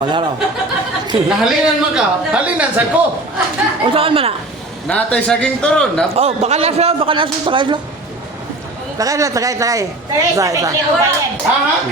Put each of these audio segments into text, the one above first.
Pagaraw. Nahalinan mo ka, halinan sa ko. Usahan man na? Natay saging turon. Oh, baka na sila, takay sila. Takay. Ha?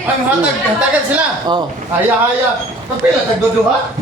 Ang hatagan sila. Oh, Haya. Kapila, tagduduha?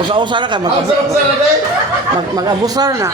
usa-usa na kayo. Ang sarap na day. Mag-abusar na.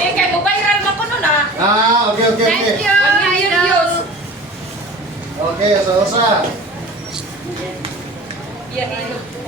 Eh, kay mo viral mo ko nun ah. Okay. Thank you. 1 million views. Okay, so.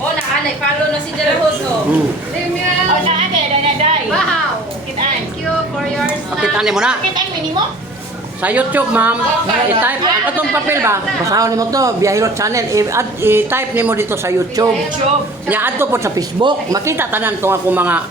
Oh, naanay. Follow na si Delahoso. Oh, na-day. Wow. Kitaan. Thank you for your Kita ni mo na. Kitaan minimo? Sa YouTube, ma'am, i-type, ang katong papel ba? Basahon ni mo to, Biyahiro Channel, i-type ni mo dito sa YouTube. Nya ato po sa Facebook, makita tanan tong ako mga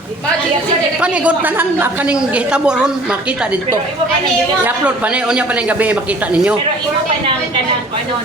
panigot tanan, kaning gihitabo ron, makita dito. I-upload pa ni, unya pa ning gabi makita ninyo. Pero imo pa na kanang kanon.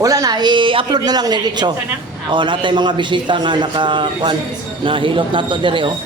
Wala na, i-upload na lang ni Ritso. Oh, natay mga bisita nga nakakuan, na hilot na to dire, oh.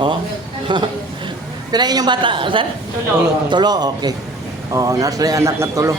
Oh. Pila inyong bata, sir? Tulo, okay. Oh, nasa anak na tulo.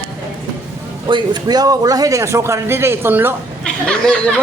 Uy, kuya, ulahi din ang sukar dili, itunlo.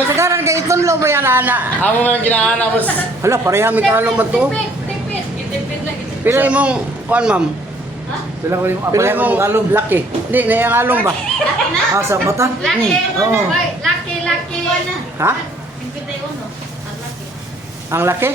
Sagaran kay itunlo ba yan, ana? Amo man ginaana boss. Hala, pareha mi kalong man to. Pila imong kuan, ma'am? Pila imong alum laki. Di na yang alum ba? Ah, sa bata? Lucky. Ha? Ang laki?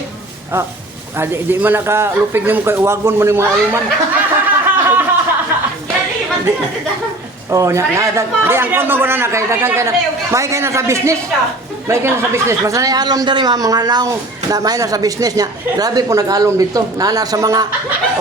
Di man nakalupig nimo kay uwagon mo ni mga aluman. Oh, di ang kono ko na kay dagan kay na. May kay na sa business. Basta na alom diri mga naong na may na sa business niya. Grabe po nag-alom dito. Nana sa mga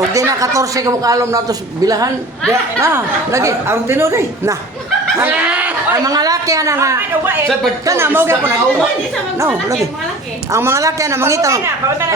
og di na 14 ka alom na to bilahan. Na, lagi. Ang tinuod na. Ang mga laki ana nga. Kana mo gyud po nag. No, lagi. Ang mga laki ana mangita.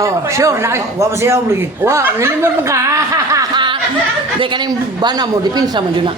Oh, sure na. Wa pa siya lagi. Wa, nilimot mo ka. Di kaning bana mo dipinsa man jud na.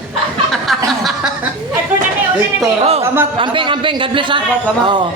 Oh, amping, God bless ha. Oh.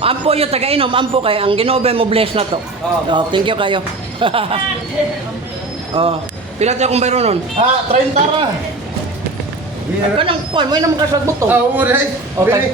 Ampo yung taga-inom, ampo kay ang Ginoo mo bless na to. Oh, thank you kayo. Oh, pila tayo kung bayro nun? 30 ra. Kanang kuan, mo naman kasagbot to. Oo, ray. Okay.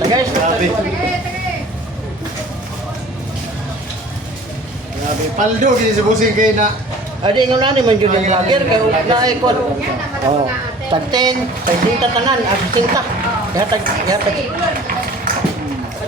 Tagay. Grabe, paldo gini sa busing kay na. Adi nga nani man jud yung vlogger kay na ay kon. Oh, tag 10, tag 30 tanan, ag 50. Ya tag.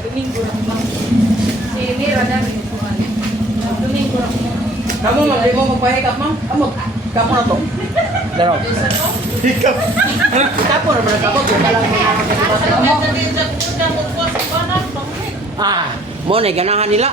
Domingo lang. Si Mira dami. Domingo lang. Kamu di mo magpahikap ma'am? Amo. Kamu na to. Daro. Hikap. Kapo na ba kapo? Mo na ganahan nila.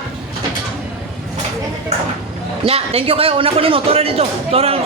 Nya, thank you kayo. Una ko nimo, tora dito. Tora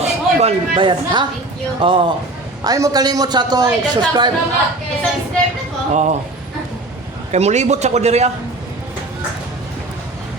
bayad, ha? Oh. Ay mo kalimot sa atong subscribe. Subscribe na ko. Oh. Kay mo libot sa ko diri ah.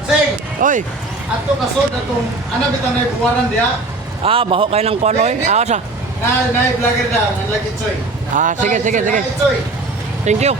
Sing, Oy. ato kasod atong ana bitan na buwaran dia. Baho kay nang kuan oy. Sa. Na vlogger na, ang lagi choy. Sige. Choy. Thank you.